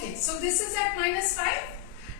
Okay, so this is at minus 5.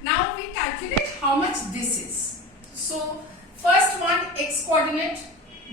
Now we calculate how much this is. So first one, x coordinate,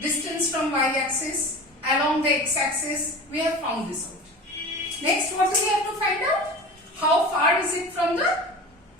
distance from y-axis along the x-axis, we have found this out. Next, what do we have to find out? How far is it from the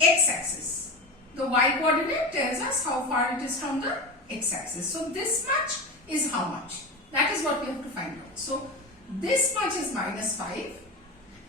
x-axis? The y-coordinate tells us how far it is from the x-axis. So this much is how much? That is what we have to find out. So this much is minus 5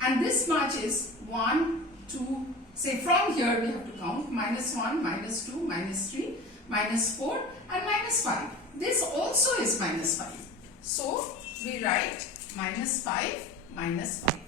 and this much is 1, 2, say from here we have to count minus 1, minus 2, minus 3, minus 4 and minus 5. This also is minus 5. So we write minus 5, minus 5.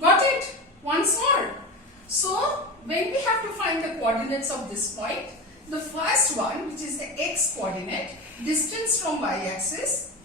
Got it? Once more. So when we have to find the coordinates of this point, the first one, which is the x coordinate, distance from y-axis.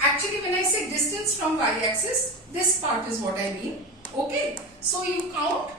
Actually when I say distance from y-axis, this part is what I mean. Okay. So you count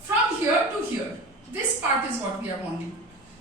from here to here. This part is what we are wanting.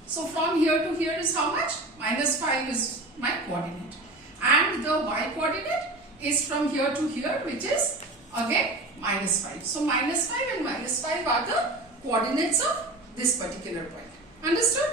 So from here to here is how much? Minus 5 is my coordinate. And the y coordinate is from here to here, which is again minus 5. So minus 5 and minus 5 are the coordinates of this particular point. Understood?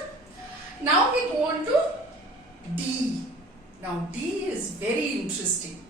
Now we go on to D. Now D is very interesting.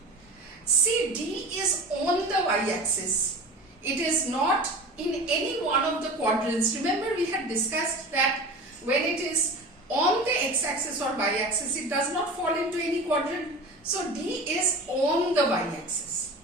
See, D is on the y-axis. It is not in any one of the quadrants. Remember we had discussed that when it is on the x-axis or y-axis, it does not fall into any quadrant. So D is on the y-axis.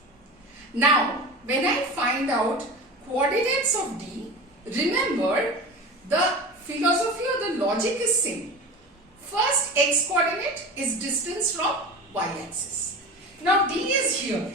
Now, when I find out coordinates of D, remember the philosophy or the logic is same. First x coordinate is distance from y-axis. Now D is here.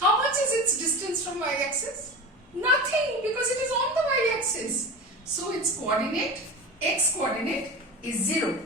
How much is its distance from y-axis? Nothing, because it is on the y-axis. So its coordinate, x coordinate is 0.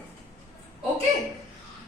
Okay.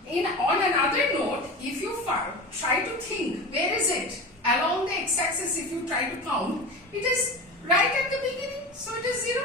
On another note, if you try to think, where is it? Along the x-axis, if you try to count, it is right at the beginning, so it is 0.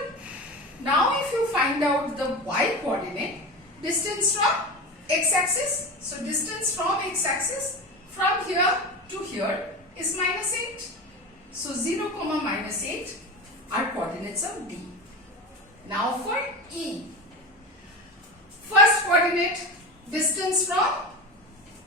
Now if you find out the y coordinate, distance from x-axis, so distance from x-axis from here to here is minus 8. So 0, minus 8 are coordinates of D. Now for E. First coordinate, distance from,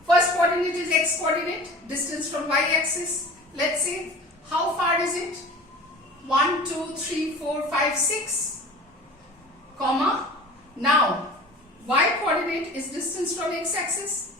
first coordinate is x coordinate, distance from y-axis. Let's see, how far is it? 1, 2, 3, 4, 5, 6, comma. Now, y coordinate is distance from x-axis.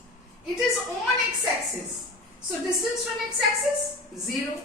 It is on x-axis. So, distance from x-axis, 0.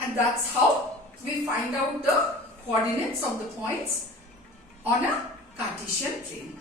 And that's how we find out the coordinates of the points on a Cartesian plane.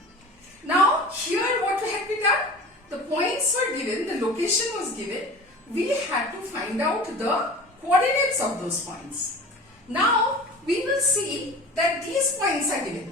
Now, here what had we done? The points were given, the location was given. We had to find out the coordinates of those points. Now, we will see that these points are given.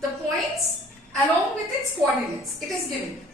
The points along with its coordinates, it is given.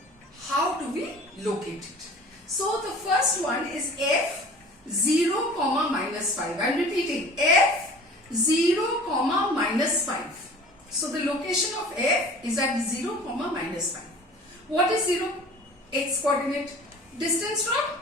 How do we locate it? So, the first one is F 0, minus 5. I am repeating, F 0, minus 5. So, the location of F is at 0, minus 5. What is 0? X coordinate. Distance from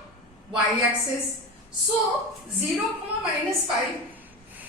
y-axis. So, 0, minus 5,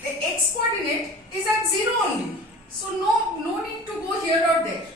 the x coordinate is at 0 only. So, no need to go here or there.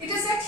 It is at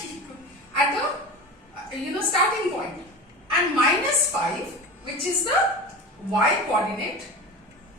the starting point. And minus 5, which is the y coordinate,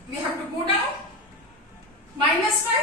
we have to go down. Minus 5.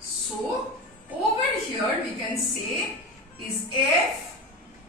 So, over here we can say is F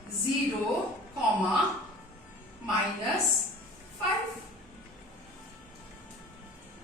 0, minus 5.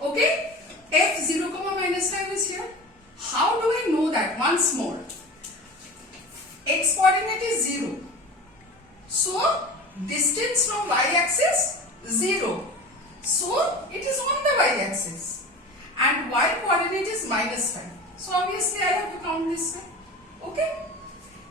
Okay? F 0, minus 5 is here. How do I know that? Once more. X coordinate is 0. So, distance from y-axis 0. So, it is on the y-axis. And y coordinate is minus 5. So, obviously I have to count this way. Okay?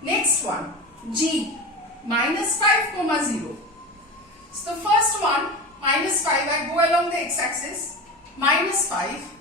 Next one. G. Minus 5, 0. So, the first one, minus 5, I go along the x-axis, minus 5,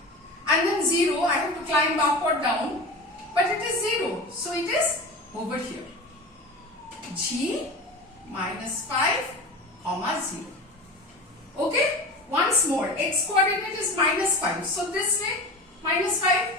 and then 0, I have to climb up or down, but it is 0. So, it is over here. G -5, comma 0. Okay? Once more, x coordinate is -5. So this way, -5.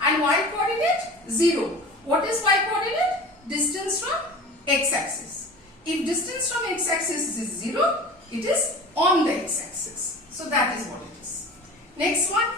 And y coordinate, 0. What is y coordinate? Distance from x-axis. If distance from x-axis is 0, it is on the x-axis. So that is what it is. Next one,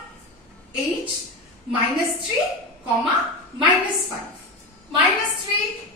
h -3, comma -5. -3,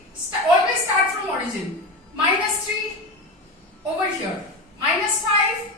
always start from origin. -3 over here. -5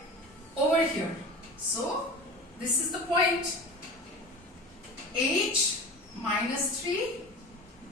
over here. So this is the point. H -3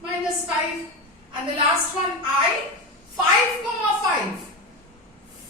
-5. And the last one, I 5, comma 5.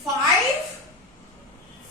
5,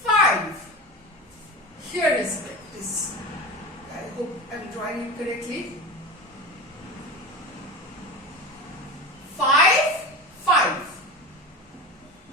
5. Here is where it is. I hope I'm drawing it correctly. 5, 5.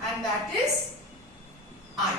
And that is I.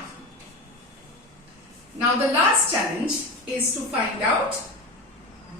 Now the last challenge is to find out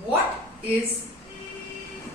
what is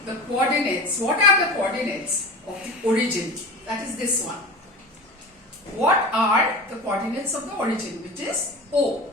the coordinates. What are the coordinates of the origin? That is this one. What are the coordinates of the origin, which is O?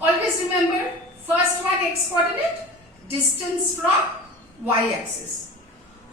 Always remember, first one x coordinate, distance from y-axis.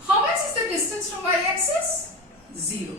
How much is the distance from y-axis? 0.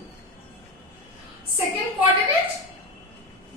Second coordinate,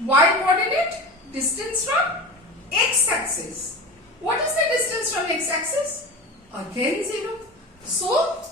y coordinate, distance from x-axis. What is the distance from x-axis? Again 0. So,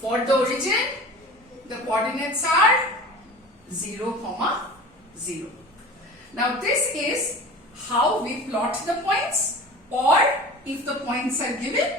for the origin, the coordinates are 0, 0. Now this is how we plot the points, or if the points are given,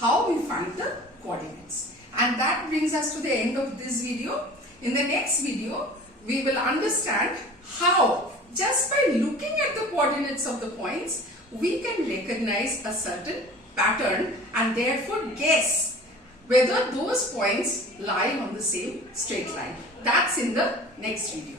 how we find the coordinates. And that brings us to the end of this video. In the next video, we will understand how, just by looking at the coordinates of the points, we can recognize a certain pattern and therefore guess whether those points lie on the same straight line. That's in the next video.